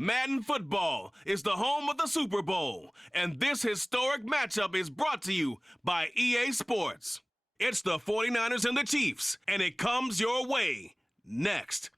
Madden Football is the home of the Super Bowl, and this historic matchup is brought to you by EA Sports. It's the 49ers and the Chiefs, and it comes your way next.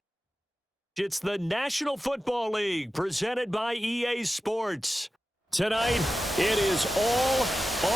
It's the National Football League presented by EA Sports. Tonight, it is all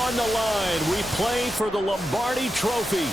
on the line. We play for the Lombardi Trophy,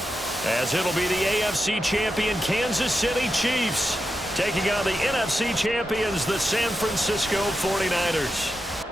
as it'll be the AFC champion Kansas City Chiefs taking on the NFC champions, the San Francisco 49ers.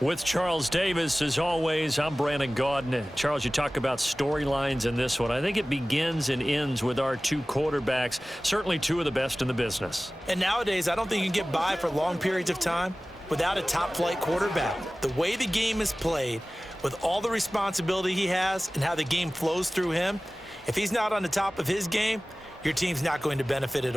With Charles Davis, as always, I'm Brandon Gaudin. Charles, you talk about storylines in this one. I think it begins and ends with our two quarterbacks, certainly two of the best in the business. And nowadays, I don't think you can get by for long periods of time without a top-flight quarterback. The way the game is played, with all the responsibility he has and how the game flows through him, if he's not on the top of his game, your team's not going to benefit at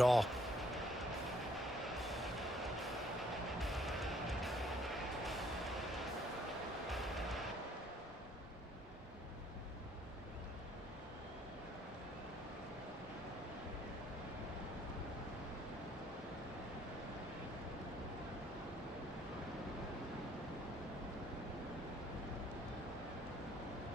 all.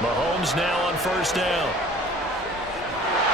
Mahomes now on first down.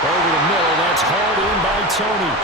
Over the middle, that's hauled in by Tony.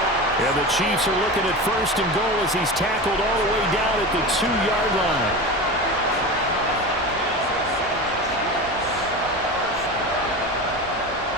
And the Chiefs are looking at first and goal as he's tackled all the way down at the 2-yard line.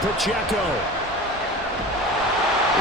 Pacheco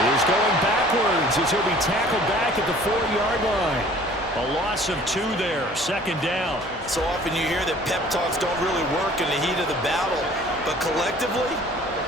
is going backwards as he'll be tackled back at the 4-yard line. A loss of 2 there, second down. So often you hear that pep talks don't really work in the heat of the battle, but collectively,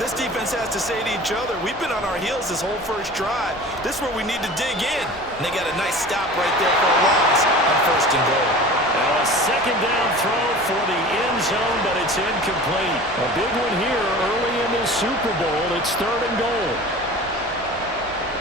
this defense has to say to each other, we've been on our heels this whole first drive. This is where we need to dig in. And they got a nice stop right there for a loss on first and goal. Now a second down throw for the end zone, but it's incomplete. A big one here early in this Super Bowl. It's third and goal.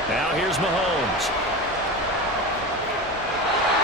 Now here's Mahomes.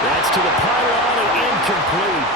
That's to the pylon and incomplete.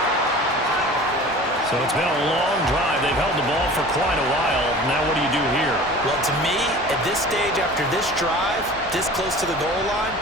So it's been a long drive. They've held the ball for quite a while. Now what do you do here? Well, to me, at this stage after this drive, this close to the goal line,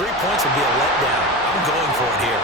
3 points would be a letdown. I'm going for it here.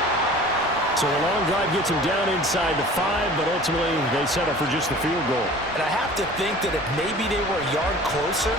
So a long drive gets them down inside the 5, but ultimately they settle for just the field goal. And I have to think that if maybe they were a yard closer,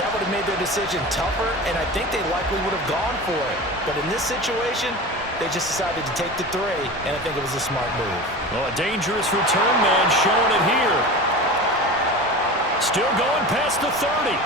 that would have made their decision tougher, and I think they likely would have gone for it. But in this situation, they just decided to take the 3, and I think it was a smart move. Well, a dangerous return man showing it here. Still going past the 30. And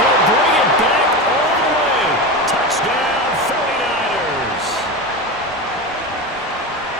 he'll bring it back all the way. Touchdown, 49ers.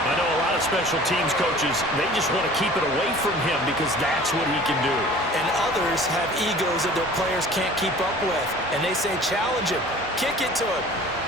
I know a lot of special teams coaches, they just want to keep it away from him because that's what he can do. And others have egos that their players can't keep up with. And they say, challenge him, kick it to him.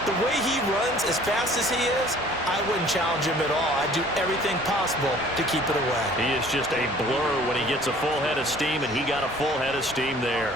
The way he runs as fast as he is, I wouldn't challenge him at all. I'd do everything possible to keep it away. He is just a blur when he gets a full head of steam, and he got a full head of steam there.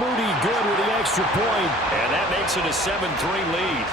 Moody good with the extra point, and that makes it a 7-3 lead.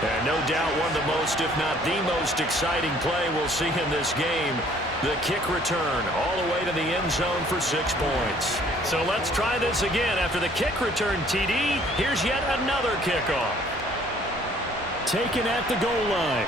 And no doubt one of the most, if not the most exciting play we'll see in this game. The kick return all the way to the end zone for 6 points. So let's try this again. After the kick return, TD, here's yet another kickoff. Taken at the goal line.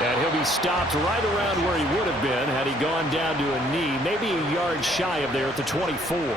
And he'll be stopped right around where he would have been had he gone down to a knee, maybe a yard shy of there at the 24.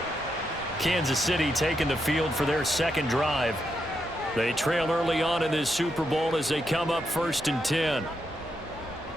Kansas City taking the field for their second drive. They trail early on in this Super Bowl as they come up 1st and 10.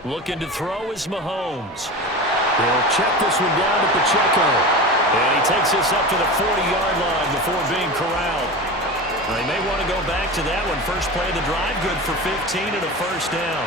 Looking to throw is Mahomes. He'll check this one down to Pacheco. And he takes this up to the 40-yard line before being corralled. They may want to go back to that one. First play of the drive, good for 15 and a first down.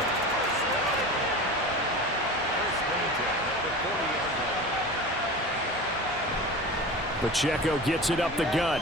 Pacheco gets it up the gut.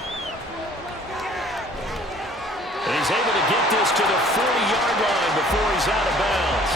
And he's able to get this to the 40-yard line before he's out of bounds.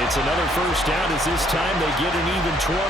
It's another first down as this time they get an even 20.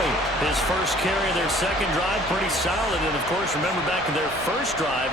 His first carry of their second drive, pretty solid. And, of course, remember back to their first drive,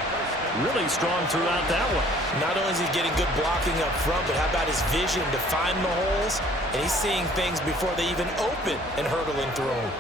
really strong throughout that one. Not only is he getting good blocking up front, but how about his vision to find the holes? And he's seeing things before they even open and hurdling through them.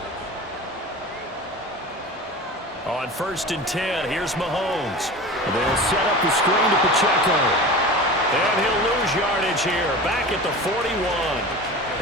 On 1st and 10, here's Mahomes. They'll set up the screen to Pacheco. And he'll lose yardage here, back at the 41.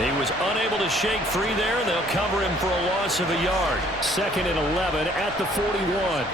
He was unable to shake free there, and they'll cover him for a loss of a yard. 2nd and 11 at the 41.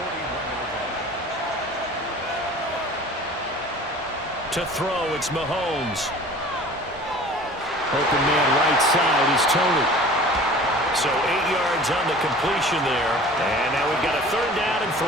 To throw, it's Mahomes. Open man right side is Tony. So 8 yards on the completion there. And now we've got a 3rd down and 3.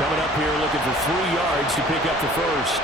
Coming up here looking for 3 yards to pick up the first.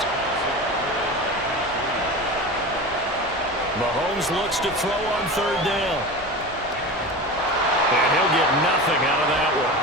Mahomes looks to throw on 3rd down. And he'll get nothing out of that one.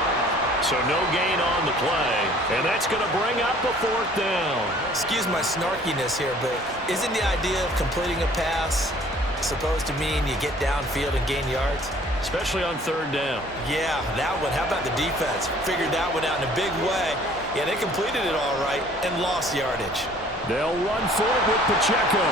So no gain on the play. And that's going to bring up a 4th down. Excuse my snarkiness here, but isn't the idea of completing a pass supposed to mean you get downfield and gain yards? Especially on 3rd down. Yeah, that one. How about the defense? Figured that one out in a big way. Yeah, they completed it all right and lost yardage. They'll run for it with Pacheco.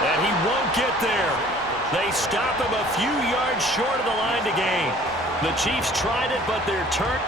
And he won't get there. They stop him a few yards short of the line to gain. The Chiefs tried it, but their turn.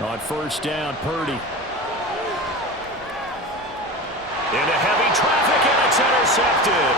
On 1st down, Purdy. Into heavy traffic, and it's intercepted.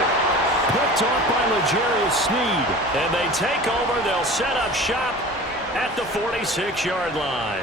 Picked off by L'Jarius Sneed. And they take over. They'll set up shop at the 46-yard line.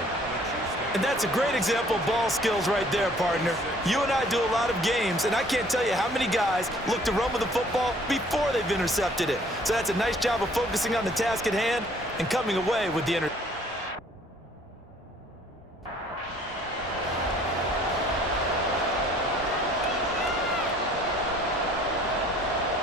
And that's a great example of ball skills right there, partner. You and I do a lot of games, and I can't tell you how many guys look to run with the football before they've intercepted it. So that's a nice job of focusing on the task at hand and coming away with the interception.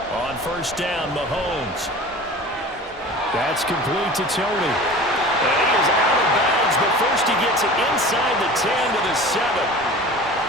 On 1st down, Mahomes. That's complete to Tony. And he is out of bounds, but first he gets it inside the 10 to the 7.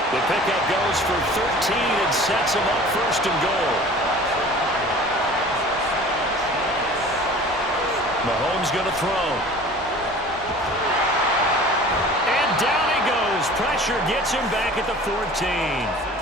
The pickup goes for 13 and sets him up 1st and goal. Mahomes going to throw. And down he goes. Pressure gets him back at the 14.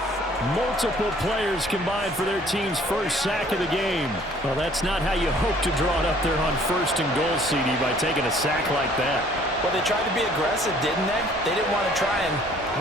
Multiple players combined for their team's first sack of the game. Well, that's not how you hope to draw it up there on 1st and goal, CD, by taking a sack like that. Well, they tried to be aggressive, didn't they? They didn't want to try and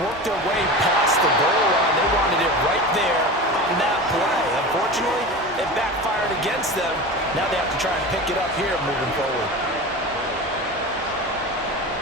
work their way past the goal line. They wanted it right there on that play. Unfortunately, it backfired against them. Now they have to try and pick it up here moving forward.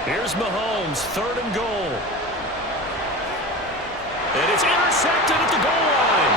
Here's Mahomes, 3rd and goal. And it's intercepted at the goal line.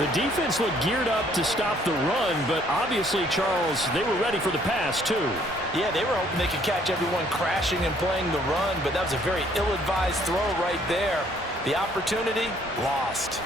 The defense looked geared up to stop the run, but obviously, Charles, they were ready for the pass, too. Yeah, they were hoping they could catch everyone crashing and playing the run, but that was a very ill-advised throw right there. The opportunity, lost.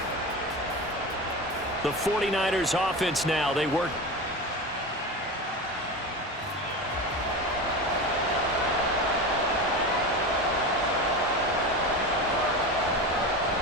The 49ers offense now, they work.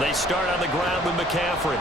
They start on the ground with McCaffrey.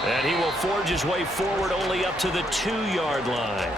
And he will forge his way forward only up to the 2-yard line.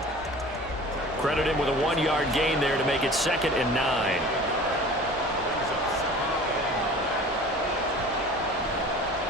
Credit him with a 1-yard gain there to make it 2nd and 9.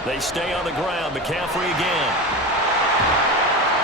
They stay on the ground. McCaffrey again.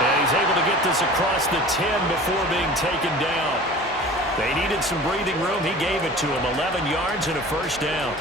And he's able to get this across the 10 before being taken down. They needed some breathing room. He gave it to him. 11 yards and a first down.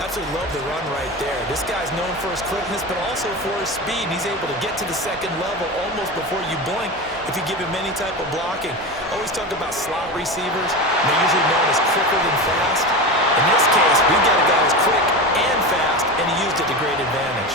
Absolutely love the run right there. This guy's known for his quickness, but also for his speed. He's able to get to the 2nd level almost before you blink if you give him any type of blocking. Always talk about slot receivers. They're usually known as quicker than fast. In this case, we've got a guy who's quick and fast, and he used it to great advantage.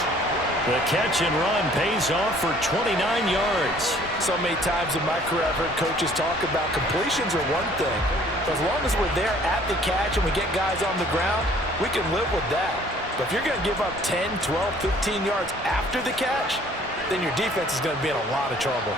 The catch and run pays off for 29 yards. So many times in my career, I've heard coaches talk about completions are one thing. But as long as we're there at the catch and we get guys on the ground, we can live with that. But if you're going to give up 10, 12, 15 yards after the catch, then your defense is going to be in a lot of trouble.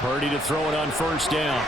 Purdy to throw it on first down.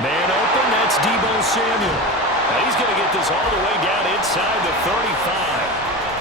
Man open, that's Deebo Samuel. Now he's going to get this all the way down inside the 35.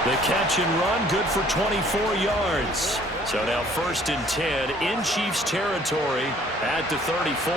The catch and run, good for 24 yards. So now 1st and 10 in Chiefs territory at the 34.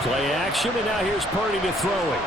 Play action, and now here's Purdy to throw it.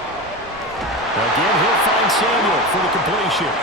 Again, he'll find Samuel for the completion.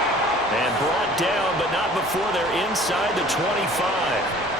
And brought down, but not before they're inside the 25.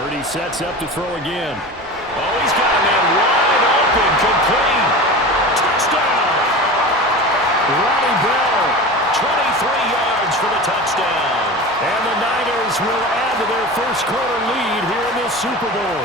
Purdy sets up to throw again. Oh, he's got a man wide open, complete. Touchdown! Ronnie Bell. 23 yards for the touchdown. And the Niners will add to their first quarter lead here in this Super Bowl.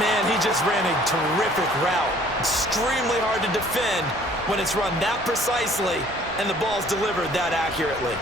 Man, he just ran a terrific route. Extremely hard to defend when it's run that precisely and the ball's delivered that accurately.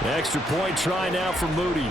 The extra point try now for Moody.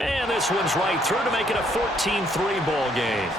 And this one's right through to make it a 14-3 ball game.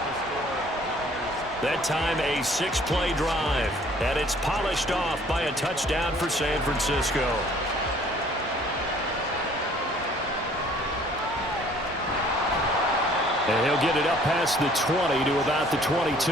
That time a 6-play drive, and it's polished off by a touchdown for San Francisco. And he'll get it up past the 20 to about the 22.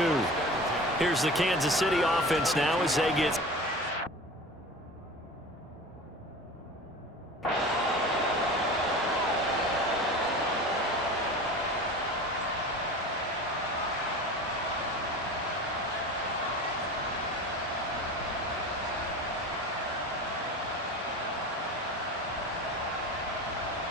Here's the Kansas City offense now as they get...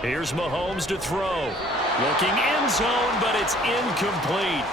Here's Mahomes to throw. Looking end zone, but it's incomplete.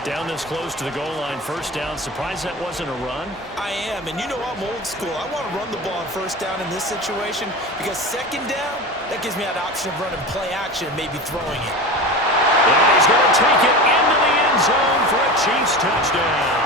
Down this close to the goal line, first down. Surprised that wasn't a run? I am, and you know I'm old school. I want to run the ball on first down in this situation because second down, that gives me that option of running play action and maybe throwing it. And he's going to take it into the end zone for a Chiefs touchdown.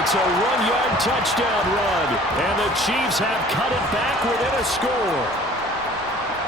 It's a 1-yard touchdown run, and the Chiefs have cut it back within a score.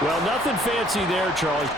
Well, nothing fancy there, Charlie.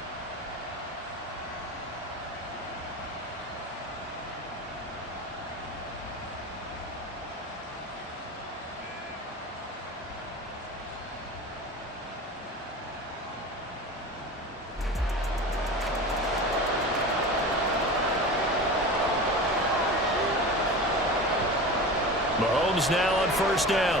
themselves now on first down.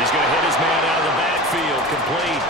He's going to hit his man out of the backfield, complete.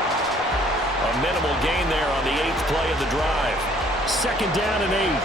A minimal gain there on the 8th play of the drive. 2nd down and 8.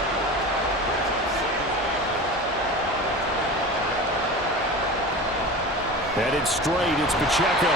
Headed straight, it's Pacheco.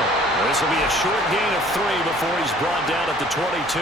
This will be a short gain of 3 before he's brought down at the 22.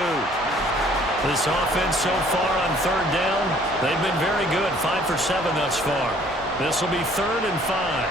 This offense so far on 3rd down, they've been very good. 5 for 7 thus far. This will be 3rd and 5.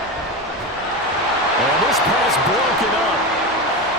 And this pass broken up.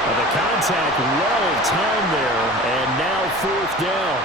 The contact well timed there, and now 4th down.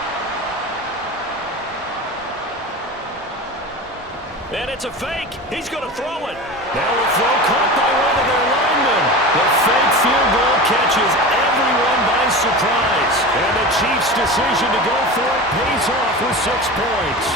And it's a fake. He's going to throw it. Now a throw caught by one of their linemen. The fake field goal catches everyone by surprise. And the Chiefs' decision to go for it pays off with 6 points.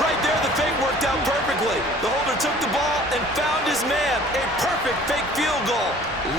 Right there, the fake worked out perfectly. The holder took the ball and found his man. A perfect fake field goal.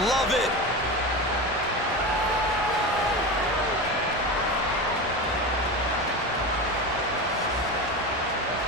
Love it.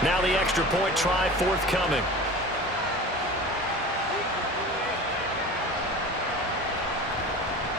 Now the extra point try forthcoming.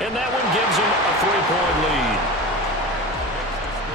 And that one gives them a 3-point lead.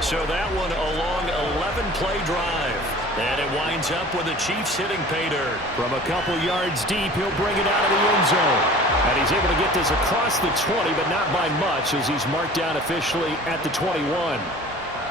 So that one a long 11-play drive. And it winds up with the Chiefs hitting pay dirt. From a couple yards deep, he'll bring it out of the end zone. And he's able to get this across the 20, but not by much, as he's marked down officially at the 21.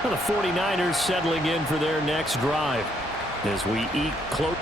Well, the 49ers settling in for their next drive as we eat close.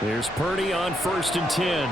There's Purdy on 1st and 10.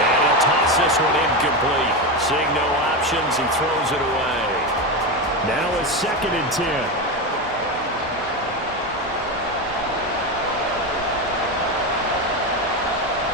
And he'll toss this one incomplete. Seeing no options, he throws it away. Now a 2nd and 10.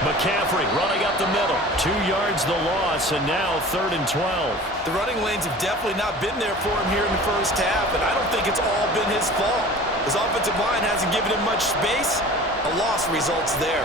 McCaffrey running up the middle. 2 yards the loss, and now 3rd and 12. The running lanes have definitely not been there for him here in the first half, and I don't think it's all been his fault. His offensive line hasn't given him much space. A loss results there.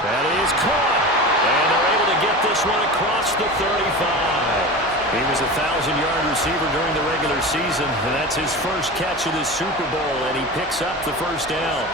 That is caught. And they're able to get this one across the 35. He was a 1,000-yard receiver during the regular season, and that's his first catch of this Super Bowl, and he picks up the first down.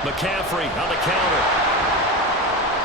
McCaffrey on the counter.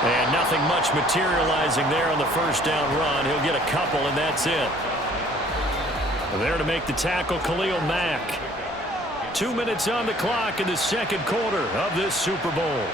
And nothing much materializing there on the first down run. He'll get a couple, and that's it. There to make the tackle, Khalil Mack. 2 minutes on the clock in the 2nd quarter of this Super Bowl.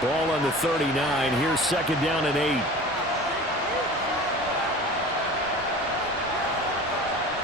Ball on the 39. Here's 2nd down and 8.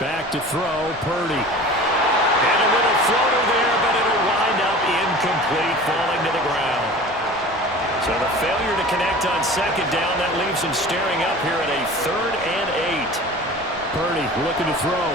Back to throw, Purdy. And a little floater there, but it'll wind up incomplete, falling to the ground. So the failure to connect on 2nd down, that leaves him staring up here at a 3rd and 8. Purdy looking to throw.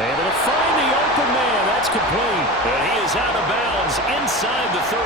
Able to find the open man. That's complete. And he is out of bounds inside the 35.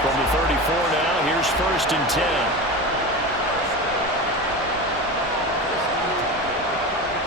From the 34 now, here's 1st and 10.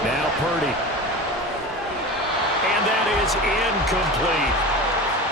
Now Purdy. And that is incomplete.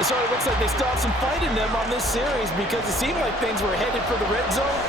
So it looks like they still have some fight in them on this series because it seemed like things were headed for the red zone.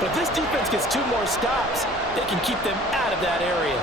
But if this defense gets 2 more stops, they can keep them out of that area.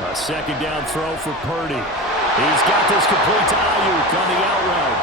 A 2nd down throw for Purdy. He's got this complete to Ayuk on the out route.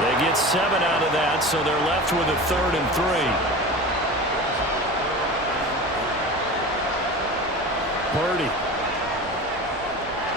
They get 7 out of that, so they're left with a 3rd and 3. Purdy.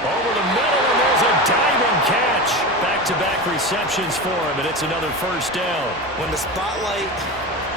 Over the middle, and there's a diving catch. Back-to-back receptions for him, and it's another first down. When the spotlight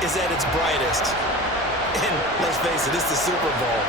is at its brightest, and let's face it, it's the Super Bowl,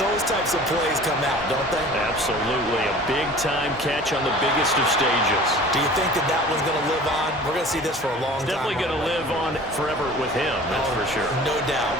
those types of plays come out, don't they? Absolutely. A big-time catch on the biggest of stages. Do you think that that one's going to live on? We're going to see this for a long time. Definitely going to live on forever with him, that's for sure. No doubt.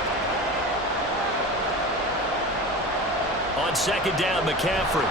On 2nd down, McCaffrey.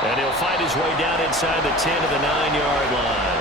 And he'll fight his way down inside the 10 to the 9-yard line.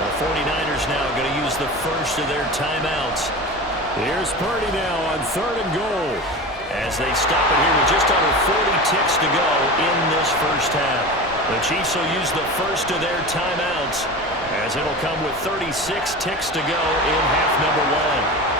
The 49ers now going to use the first of their timeouts. Here's Purdy now on 3rd and goal. As they stop it here with just under 40 ticks to go in this first half. The Chiefs will use the first of their timeouts as it'll come with 36 ticks to go in half number 1.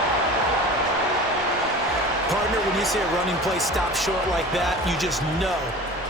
Partner, when you see a running play stop short like that, you just know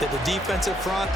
that the defensive front,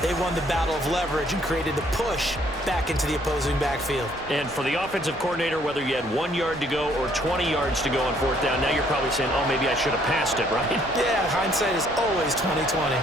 they won the battle of leverage and created the push back into the opposing backfield. And for the offensive coordinator, whether you had 1 yard to go or 20 yards to go on fourth down, now you're probably saying, oh, maybe I should have passed it, right? Yeah, hindsight is always 20/20.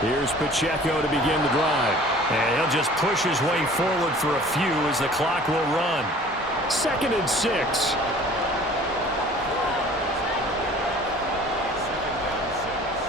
Here's Pacheco to begin the drive. And he'll just push his way forward for a few as the clock will run. 2nd and 6.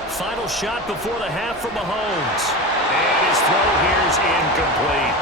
Final shot before the half from Mahomes. And his throw here's incomplete.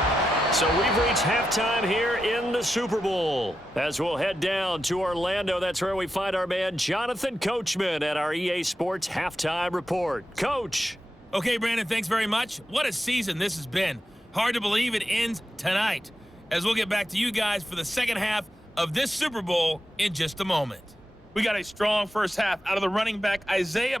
So we've reached halftime here in the Super Bowl. As we'll head down to Orlando, that's where we find our man Jonathan Coachman at our EA Sports Halftime Report. Coach. Okay, Brandon, thanks very much. What a season this has been. Hard to believe it ends tonight, as we'll get back to you guys for the second half of this Super Bowl in just a moment. We got a strong first half out of the running back, Isaiah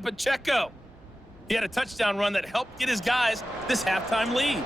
Pacheco. He had a touchdown run that helped get his guys this halftime lead.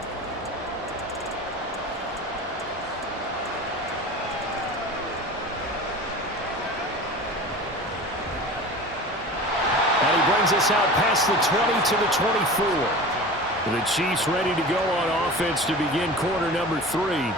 And he brings us out past the 20 to the 24. The Chiefs ready to go on offense to begin quarter number 3.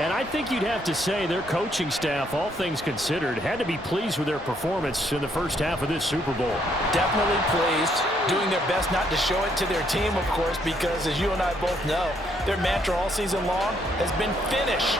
And I think you'd have to say their coaching staff, all things considered, had to be pleased with their performance in the first half of this Super Bowl. Definitely pleased, doing their best not to show it to their team, of course, because as you and I both know, their mantra all season long has been finish.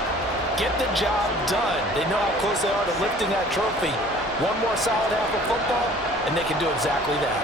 Get the job done. They know how close they are to lifting that trophy. One more solid half of football, and they can do exactly that.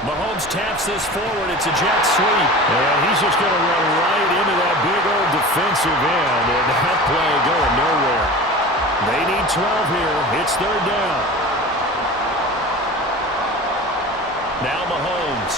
Mahomes taps this forward. It's a jet sweep. And he's just going to run right into that big old defensive end, and that play going nowhere. They need 12 here. It's 3rd down. Now Mahomes.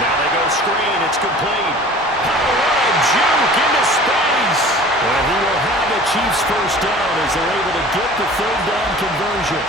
Now they go screen. It's complete. How a juke into space. And he will have the Chiefs first down as they're able to get the 3rd down conversion.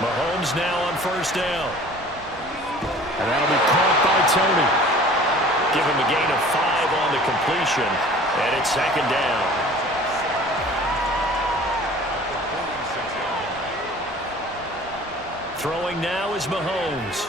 Mahomes now on first down. And that'll be caught by Tony. Give him a gain of 5 on the completion. And it's 2nd down. Throwing now is Mahomes.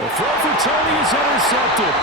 The throw for Tony is intercepted.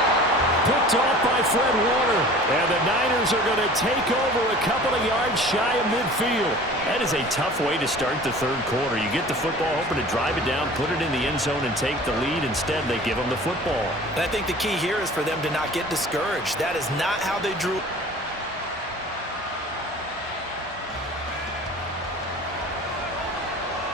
Picked off by Fred Warner. And the Niners are going to take over a couple of yards shy of midfield. That is a tough way to start the 3rd quarter. You get the football, hoping to drive it down, put it in the end zone, and take the lead. Instead, they give them the football. And I think the key here is for them to not get discouraged. That is not how they drew.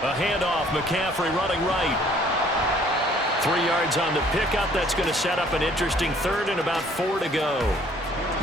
A handoff, McCaffrey running right. 3 yards on the pickup. That's going to set up an interesting 3rd and about 4 to go.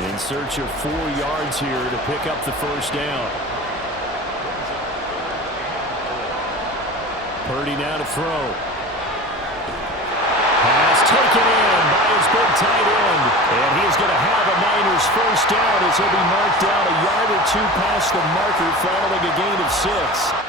In search of 4 yards here to pick up the first down. Purdy now to throw. Pass taken in by his big tight end. And he is going to have a Niners first down as he'll be marked down a yard or 2 past the marker following a gain of 6.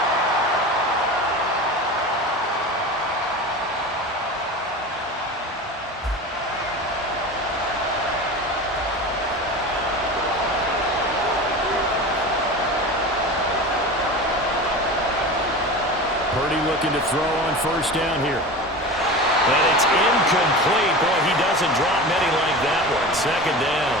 Purdy looking to throw on first down here. And it's incomplete. Boy, he doesn't drop many like that one. 2nd down.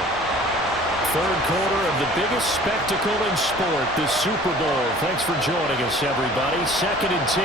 3rd quarter of the biggest spectacle in sport, the Super Bowl. Thanks for joining us, everybody. 2nd and 10.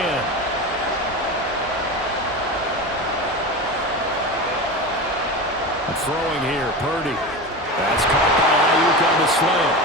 Throwing here, Purdy. That's caught by Ayuk on the slant.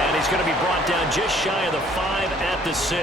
And he's going to be brought down just shy of the 5 at the 6.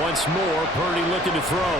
Once more, Purdy looking to throw.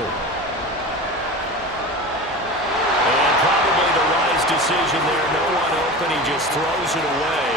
And probably the wise decision there. No one open. He just throws it away.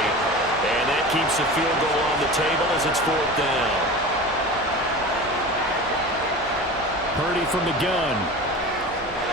And that keeps the field goal on the table as it's 4th down. Purdy from the gun.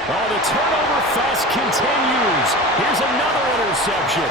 Oh, the turnover fest continues. Here's another interception.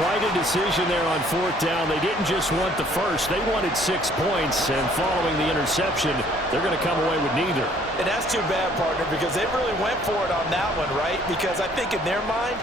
Quite a decision there on fourth down. They didn't just want the first. They wanted 6 points, and following the interception, they're going to come away with neither. And that's too bad, partner, because they really went for it on that one, right? Because I think in their mind,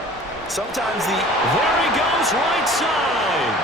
sometimes There he goes, right side.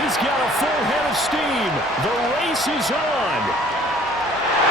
He's got a full head of steam. The race is on.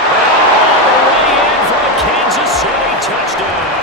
All the way in for a Kansas City touchdown.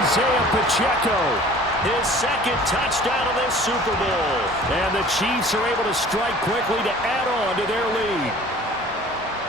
Isaiah Pacheco, his second touchdown of this Super Bowl. And the Chiefs are able to strike quickly to add on to their lead.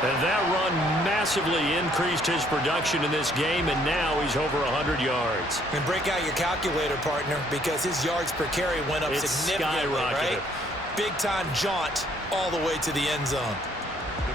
And that run massively increased his production in this game, and now he's over 100 yards. And break out your calculator, partner, because his yards per carry went up significantly, right? Big-time jaunt all the way to the end zone.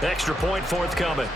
Extra point forthcoming.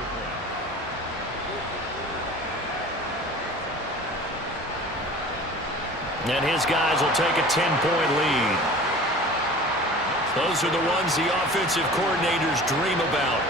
And his guys will take a 10-point lead. Those are the ones the offensive coordinators dream about.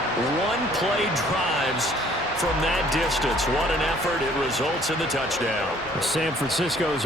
One-play drives from that distance. What an effort. It results in the touchdown. San Francisco's...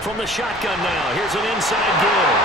From the shotgun now, here's an inside give.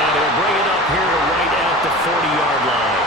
And he'll bring it up here to right at the 40-yard line.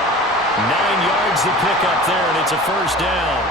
9 yards to pick up there, and it's a first down.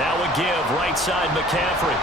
Now a give, right side McCaffrey.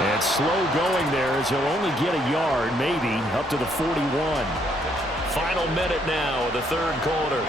And slow going there as he'll only get a yard, maybe, up to the 41. Final minute now of the third quarter.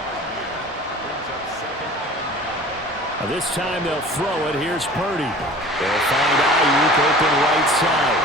This time they'll throw it. Here's Purdy. They'll find Ayuk open right side.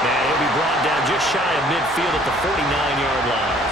And he'll be brought down just shy of midfield at the 49-yard line.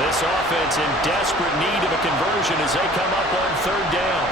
This offense in desperate need of a conversion as they come up on third down.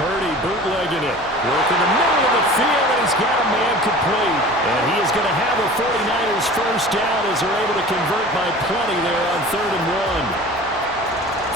Purdy bootlegging it. Working the middle of the field, and he's got a man complete. And he is going to have the 49ers first down as they're able to convert by plenty there on 3rd and 1.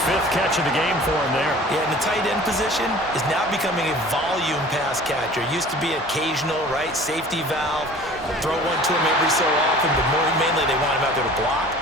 Fifth catch of the game for him there. Yeah, and the tight end position is now becoming a volume pass catcher. It used to be occasional, right? Safety valve. Throw one to him every so often, but mainly they want him out there to block.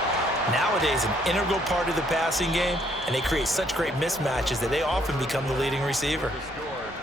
Nowadays, an integral part of the passing game, and they create such great mismatches that they often become the leading receiver.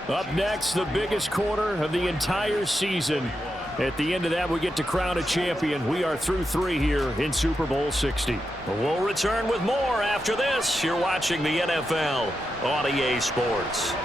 Up next, the biggest quarter of the entire season. At the end of that, we get to crown a champion. We are through 3 here in Super Bowl 60. We'll return with more after this. You're watching the NFL on EA Sports.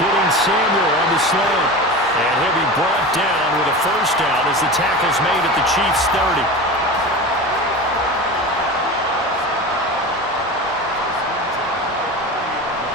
Hitting Samuel on the slant. And he'll be brought down with a first down as the tackle's made at the Chiefs' 30.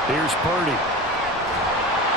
Here's Purdy.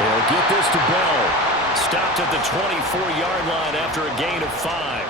They'll get this to Bell. Stopped at the 24-yard line after a gain of 5.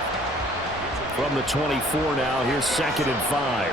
From the 24 now, here's 2nd and 5.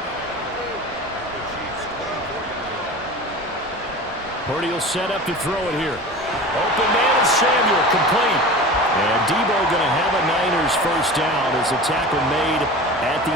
Purdy will set up to throw it here. Open man is Samuel, complete. And Debo going to have a Niners first down as a tackle made at the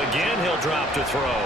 18. Again, he'll drop to throw.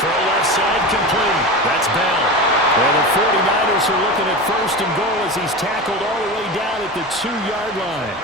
Throw left side, complete. That's Bell. And the 49ers are looking at 1st and goal as he's tackled all the way down at the 2-yard line.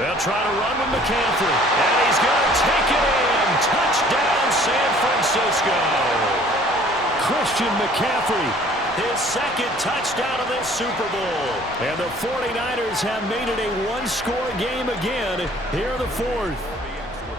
They'll try to run with McCaffrey. And he's going to take it in. Touchdown, San Francisco. Christian McCaffrey. His 2nd touchdown of this Super Bowl. And the 49ers have made it a one-score game again here in the 4th.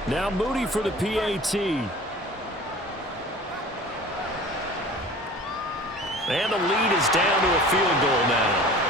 Now Moody for the PAT. And the lead is down to a field goal now.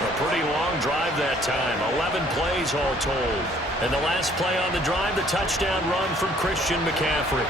A pretty long drive that time. 11 plays all told. And the last play on the drive, the touchdown run from Christian McCaffrey.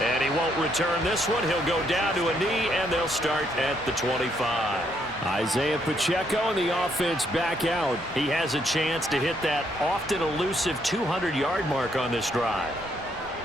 And he won't return this one. He'll go down to a knee, and they'll start at the 25. Isaiah Pacheco and the offense back out. He has a chance to hit that often elusive 200-yard mark on this drive.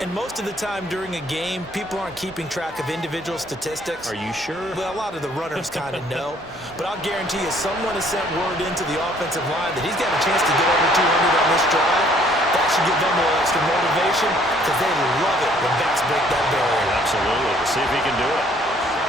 And most of the time during a game, people aren't keeping track of individual statistics. Are you sure? Well, a lot of the runners kind of know. But I'll guarantee you someone has sent word into the offensive line that he's got a chance to get over 200 on this drive. That should give them a little extra motivation because they love it when backs break that barrier. Absolutely. We'll see if he can do it.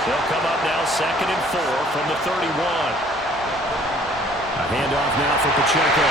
They'll come up now 2nd and 4 from the 31. A handoff now for Pacheco.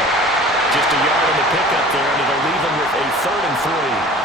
Just a yard in the pickup there, and it'll leave them with a 3rd and 3.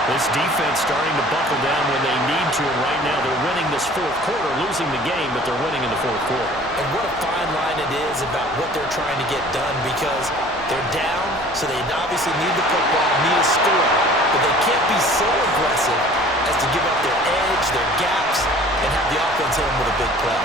This defense starting to buckle down when they need to, and right now they're winning this 4th quarter, losing the game, but they're winning in the 4th quarter. And what a fine line it is about what they're trying to get done because they're down, so they obviously need the football, need a score, but they can't be so aggressive as to give up their edge, their gaps, and have the offense hit them with a big play.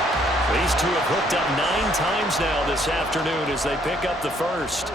These two have hooked up 9 times now this afternoon as they pick up the first.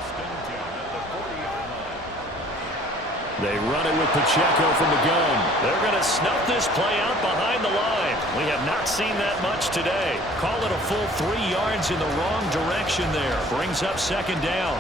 They run it with Pacheco from the gun. They're going to snuff this play out behind the line. We have not seen that much today. Call it a full 3 yards in the wrong direction there. Brings up 2nd down.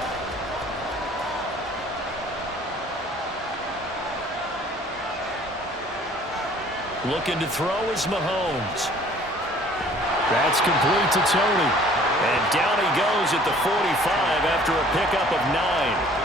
Looking to throw is Mahomes. That's complete to Tony. And down he goes at the 45 after a pickup of 9.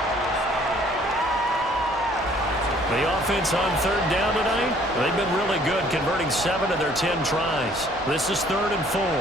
The offense on 3rd down tonight, they've been really good, converting 7 of their 10 tries. This is 3rd and 4. And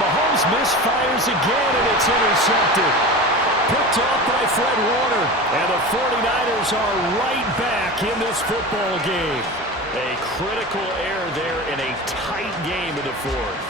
Mahomes misfires again, and it's intercepted. Picked off by Fred Warner. And the 49ers are right back in this football game. A critical error there in a tight game in the 4th.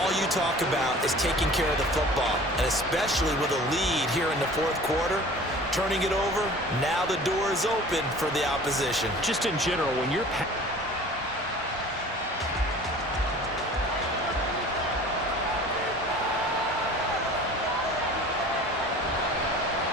All you talk about is taking care of the football, and especially with a lead here in the 4th quarter, turning it over, now the door is open for the opposition. Just in general, when you're...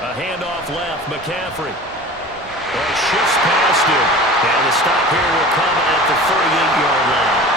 A handoff left, McCaffrey. Shifts past him. And the stop here will come at the 38-yard line.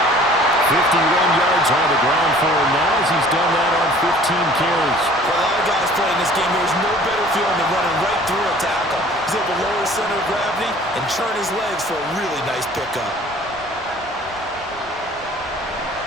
51 yards on the ground for him now as he's done that on 15 carries. For a lot of guys playing this game, there's no better feeling than running right through a tackle. He's able to lower his center of gravity and churn his legs for a really nice pickup.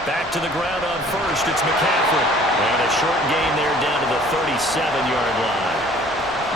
Back to the ground on first, it's McCaffrey. And a short gain there down to the 37-yard line.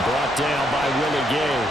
Brought down by Willie Gay.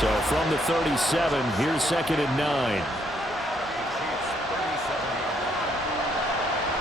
So from the 37, here's 2nd and 9.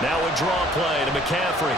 Now a draw play to McCaffrey.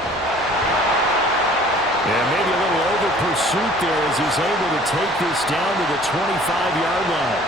And maybe a little over pursuit there as he's able to take this down to the 25-yard line.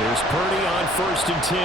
Here's Purdy on 1st and 10.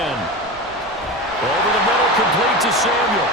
Over the middle, complete to Samuel.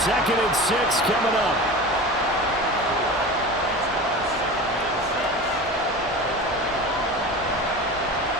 2nd and 6 coming up.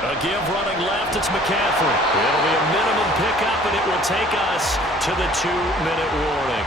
A give running left, it's McCaffrey. It'll be a minimum pickup, and it will take us to the 2-minute warning.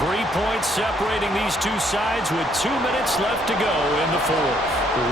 3 points separating these two sides with 2 minutes left to go in the 4th.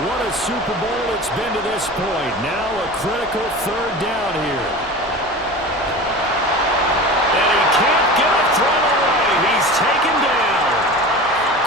What a Super Bowl it's been to this point. Now a critical 3rd down here. And he can't get a throw away. He's taken down.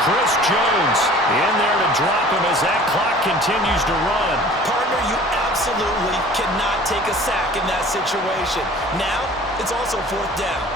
Chris Jones in there to drop him as that clock continues to run. Partner, you absolutely cannot take a sack in that situation. Now, it's also 4th down.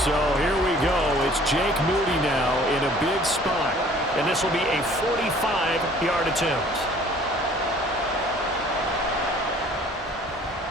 So here we go. It's Jake Moody now in a big spot. And this will be a 45-yard attempt.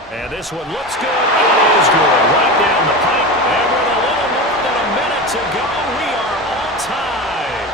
And this one looks good. It is good. Right down the pipe. And with a little more than a minute to go, we are all tied.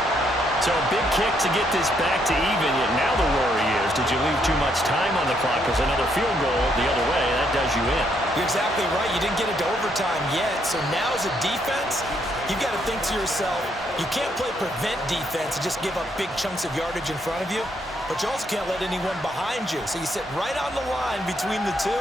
So a big kick to get this back to even. Yet now the worry is, did you leave too much time on the clock? Because another field goal the other way, that does you in. You're exactly right. You didn't get into overtime yet. So now as a defense, you've got to think to yourself, you can't play prevent defense and just give up big chunks of yardage in front of you. But you also can't let anyone behind you. So you sit right on the line between the two,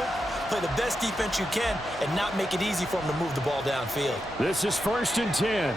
play the best defense you can, and not make it easy for them to move the ball downfield. This is 1st and 10.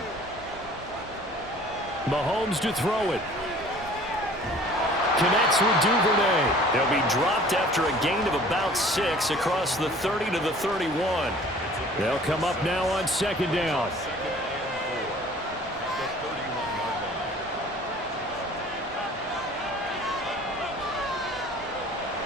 Mahomes to throw it. connects with Duvernay. They'll be dropped after a gain of about 6 across the 30 to the 31. They'll come up now on second down.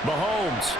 Mahomes.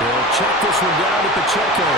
He'll check this one down to Pacheco.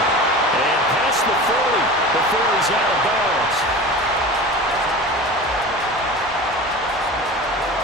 And past the 40 before he's out of bounds.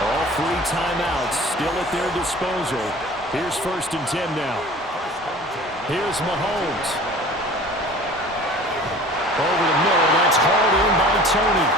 All 3 timeouts still at their disposal. Here's 1st and 10 now. Here's Mahomes. Over the middle, that's hauled in by Tony.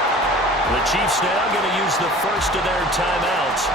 The Chiefs now going to use the first of their timeouts,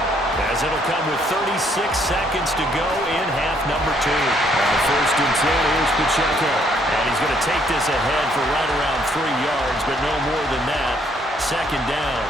as it'll come with 36 seconds to go in half number 2. On 1st and 10, here's Pacheco. And he's going to take this ahead for right around 3 yards, but no more than that. Second down.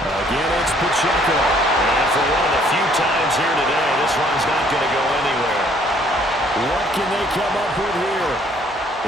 Again, it's Pacheco. And for one of the few times here today, this one's not going to go anywhere. What can they come up with here?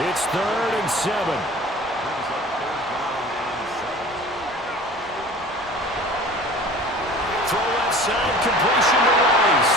It's 3rd and 7. Throw left side, completion to Rice.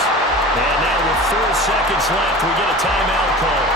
And now with 4 seconds left, we get a timeout call.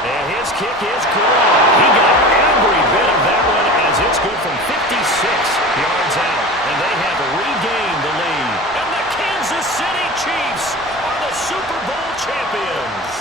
And his kick is good. He got every bit of that one as it's good from 56 yards out. And they have regained the lead. And the Kansas City Chiefs are the Super Bowl champions.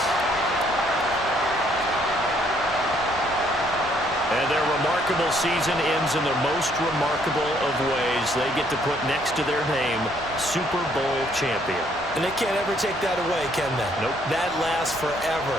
And their remarkable season ends in the most remarkable of ways. They get to put next to their name, Super Bowl champion. And they can't ever take that away, can they? Nope. That lasts forever.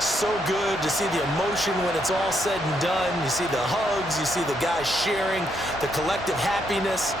So good to see the emotion when it's all said and done. You see the hugs, you see the guys sharing, the collective happiness.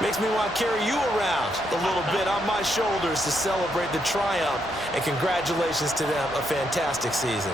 Makes me want to carry you around a little bit on my shoulders to celebrate the triumph. And congratulations to them, a fantastic season.